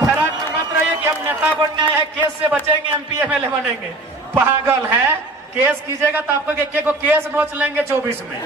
फराक में मत रहिए कि हम नेता बनने आए हैं, केस से बचेंगे, एमपी एमएलए बनेंगे। पागल है, केस कीजिएगा तो आपको एक को केस नोच लेंगे 24 में।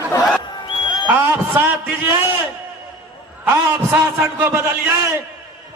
आप साथ दीजिए, आप शासन को बदलिए,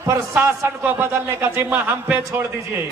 प्रशासन को बदलने का जिम्मा हम पे छोड़ दीजिए।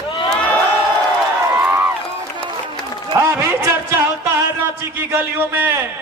अभी चर्चा होता है रांची की गलियों में,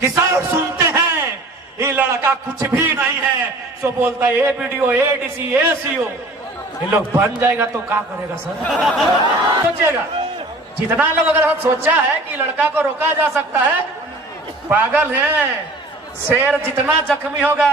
किसान सुनते हैं ये लड़का कुछ भी नहीं है, सो बोलता है ए वीडियो एडीसी एसीओ। ये लोग बन जाएगा तो क्या करेगा सर? सोचिएगा, जितना लोग अगर सोचा है कि लड़का को रोका जा सकता है, पागल है। शेर जितना जख्मी होगा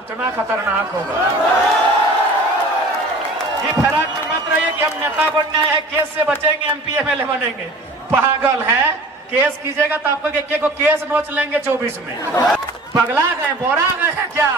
उतना खतरनाक होगा। ये फराक में मत रहिए कि हम नेता बनने आए हैं, केस से बचेंगे, एमपी एमएलए बनेंगे। पागल है, केस कीजिएगा तो आपको एक को केस नोच लेंगे 24 में। पगला गए, बोरा गए हैं क्या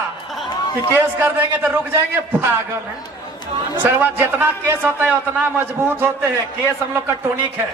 कि केस कर देंगे तो रुक जाएंगे? पागल है। सरवा जितना केस होता है उतना मजबूत होते हैं। केस हम लोग का टॉनिक है।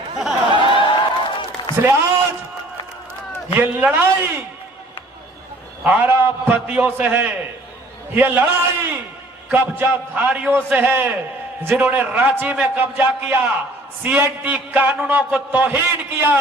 इसलिए आज ये लड़ाई अरबपतियों से है, ये लड़ाई कब्जाधारियों से है, जिन्होंने रांची में कब्जा किया, सीएनटी कानूनों को तौहीन किया।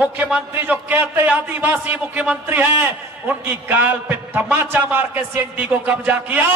मुख्यमंत्री जो कहते आदिवासी मुख्यमंत्री हैं, उनकी गाल पे तमाचा मार के सीएनटी को कब्जा किया,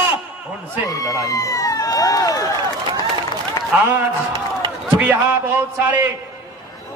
उनसे ही लड़ाई है। आज चूंकि यहाँ बहुत सारे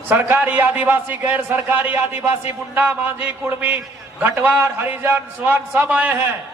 सरकारी आदिवासी, गैर सरकारी आदिवासी, मुंडा, मांझी, कुड़मी, घटवार, हरिजन, स्वर्ण सब आए हैं।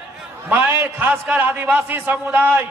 मैं खासकर आदिवासी समुदाय,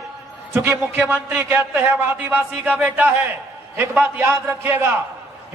चूंकि मुख्यमंत्री कहते हैं हम आदिवासी का बेटा है। एक बात याद रखिएगा,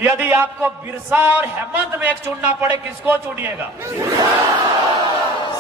यदि आपको बिरसा और हेमंत में एक चुनना पड़े, किसको चुनिएगा?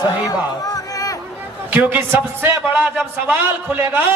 सही बात, क्योंकि सबसे बड़ा जब सवाल खुलेगा,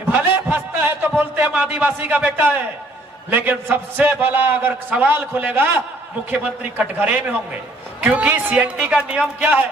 भले फंसता है तो बोलते हैं हम आदिवासी का बेटा है, लेकिन सबसे बड़ा अगर सवाल खुलेगा, मुख्यमंत्री कटघरे में होंगे। क्योंकि सीएनटी का नियम क्या है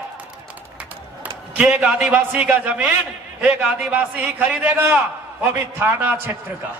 कि एक आदिवासी का जमीन एक आदिवासी ही खरीदेगा, वो भी थाना क्षेत्र का,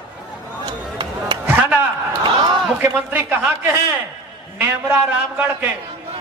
है ना? मुख्यमंत्री कहाँ के हैं? नेमरा, रामगढ़ के।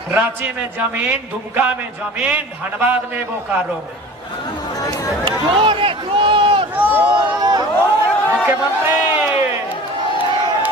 रांची में जमीन, दुमका में जमीन, धनबाद में, बोकारो में। मुख्यमंत्री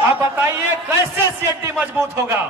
अब बताइए कैसे सीएनटी मजबूत होगा?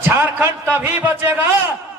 झारखंड तभी बचेगा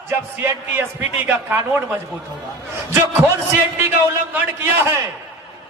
जब सीएनटी एसपीटी का कानून मजबूत होगा। जो खुद सीएनटी का उल्लंघन किया है,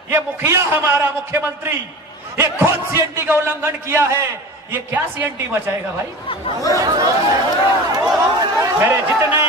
ये मुखिया हमारा मुख्यमंत्री, ये खुद सीएनटी का उल्लंघन किया है, ये क्या सीएनटी बचाएगा भाई? मेरे जितने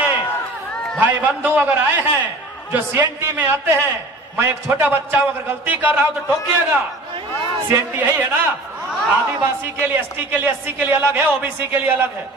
भाई बंधु अगर आए हैं जो सीएनटी में आते हैं, मैं एक छोटा बच्चा हूं, अगर गलती कर रहा हूं तो टोकिएगा। सीएनटी यही है ना, आदिवासी के लिए, एसटी के लिए, एससी के लिए अलग है, ओबीसी के लिए अलग है।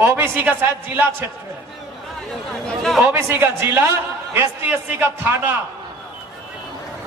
ओबीसी का शायद जिला क्षेत्र है, ओबीसी का जिला, एसटी एससी का थाना।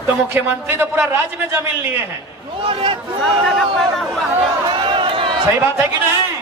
तो मुख्यमंत्री तो पूरा राज्य में जमीन लिए हैं। सही बात है कि नहीं?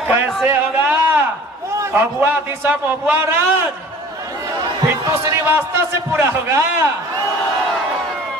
कैसे होगा? अबुआ दिशा अबुआ राज पिंटू श्रीवास्तव से पूरा होगा?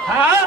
हाँ,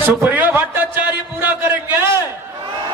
सुप्रियो भट्टाचार्य पूरा करेंगे,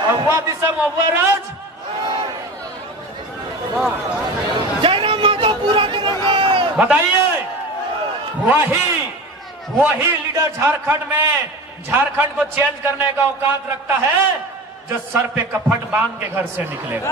अबुआ दिशा अबुआ राज जयराम माधव पूरा करेंगे। बताइए, वही लीडर झारखंड में झारखंड को चेंज करने का औकात रखता है, जो सर पे कफन बांध के घर से निकलेगा।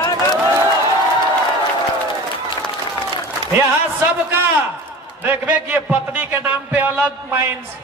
यहाँ सबका देखबे कि पत्नी के नाम पे अलग माइंस,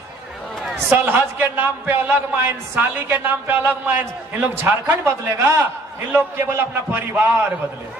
सलहज के नाम पे अलग माइंस, साली के नाम पे अलग माइंस। इन लोग झारखंड बदलेगा? इन लोग केवल अपना परिवार बदलेगा।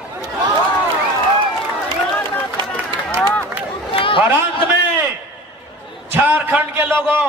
और अंत में झारखंड के लोगों,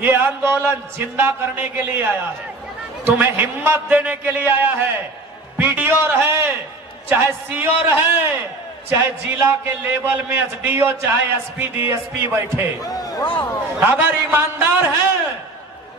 ये आंदोलन जिंदा करने के लिए आया है, तुम्हें हिम्मत देने के लिए आया है। पीडीओ रहे, चाहे सीओ रहे, चाहे जिला के लेवल में एसडीओ, चाहे एसपी डीएसपी बैठे, अगर ईमानदार है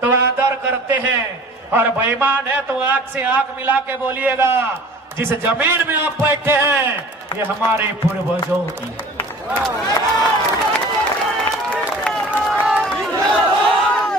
तो आदर करते हैं, और बेईमान है तो आंख से आंख मिला के बोलिएगा, जिस जमीन में आप बैठे हैं ये हमारे पूर्वजों की है।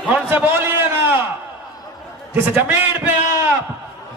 उनसे बोलिएगा, जिस जमीन पे आप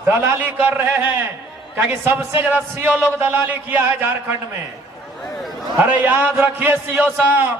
दलाली कर रहे हैं, क्योंकि सबसे ज्यादा सीओ लोग दलाली किया है झारखंड में। अरे याद रखिए सीओ साहब,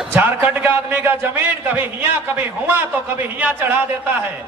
झारखंड के आदमी का जमीन कभी हिया कभी हुआ तो कभी हिया चढ़ा देता है।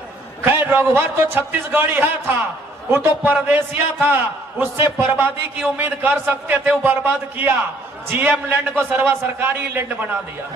खैर रघुवर तो छत्तीसगढ़ी है था, वो तो परदेसिया था, उससे बर्बादी की उम्मीद कर सकते थे, वो बर्बाद किया। जीएम लैंड को सर्वा सरकारी लैंड बना दिया।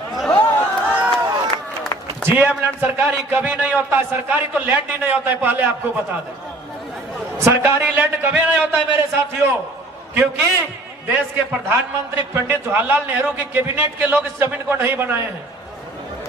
जीएम लैंड सरकारी कभी नहीं होता है, सरकारी तो लैंड ही नहीं होता है, पहले आपको बता दें। सरकारी लैंड कभी नहीं होता है मेरे साथियों, क्योंकि देश के प्रधानमंत्री पंडित जवाहरलाल नेहरू के कैबिनेट के लोग इस जमीन को नहीं बनाए हैं।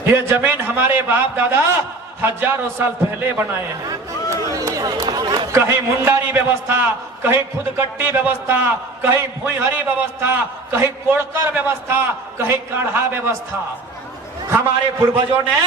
ये जमीन हमारे बाप दादा हजारों साल पहले बनाए हैं। कहीं मुंडारी व्यवस्था, कहीं खुदकट्टी व्यवस्था, कहीं भुईहरी व्यवस्था, कहीं कोड़कर व्यवस्था, कहीं काढ़ा व्यवस्था। हमारे पूर्वजों ने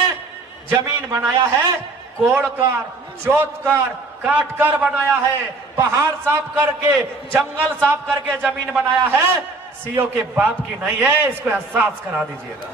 जमीन बनाया है कोड़कर, जोतकर, काटकर बनाया है, पहाड़ साफ करके, जंगल साफ करके जमीन बनाया है। सीओ के बाप की नहीं है, इसको एहसास करा दीजिएगा।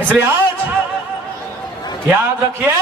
इसलिए आज याद रखिए,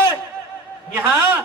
यहां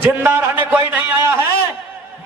जिंदा रहने कोई नहीं आया है,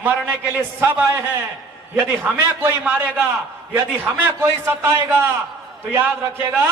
मरने के लिए सब आए हैं। यदि हमें कोई मारेगा, यदि हमें कोई सताएगा, तो याद रखिएगा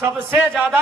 सबसे ज्यादा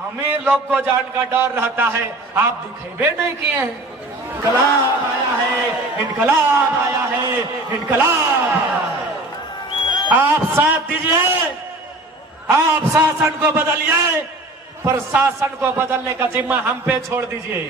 अमीर लोग को जान का डर रहता है। आप दिखेबे नहीं किए हैं, इनकलाब आया है, इनकलाब आया है, इनकलाब आया है। आप साथ दीजिए, आप शासन को बदलिए, प्रशासन को बदलने का जिम्मा हम पे छोड़ दीजिए।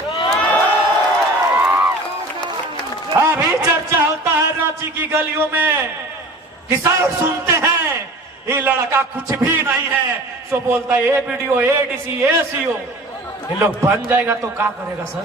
अभी चर्चा होता है रांची की गलियों में, किसान सुनते हैं ये लड़का कुछ भी नहीं है, सो बोलता है ए बीडीओ, ए डीसी, ए सीओ। ये लोग बन जाएगा तो क्या करेगा सर?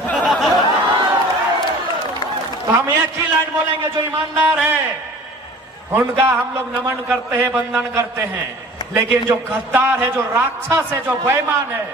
तो हम एक ही लाइन बोलेंगे, जो ईमानदार है उनका हम लोग नमन करते हैं, वंदन करते हैं। लेकिन जो गद्दार है, जो राक्षस है, जो बेईमान है,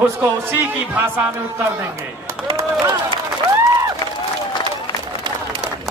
उसको उसी की भाषा में उत्तर देंगे।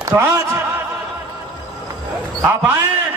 तो आज आप आए,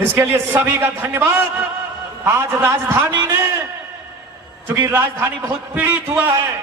इसके लिए सभी का धन्यवाद। आज राजधानी ने, चूंकि राजधानी बहुत पीड़ित हुआ है,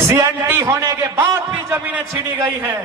सीएनटी होने के बाद भी जमीनें छीनी गई है,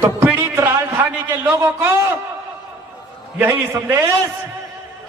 तो पीड़ित राजधानी के लोगों को यही संदेश,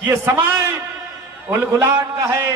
ये समय उलगुलान का है,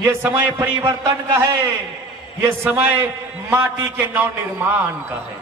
ये समय परिवर्तन का है, ये समय माटी के नव निर्माण का है।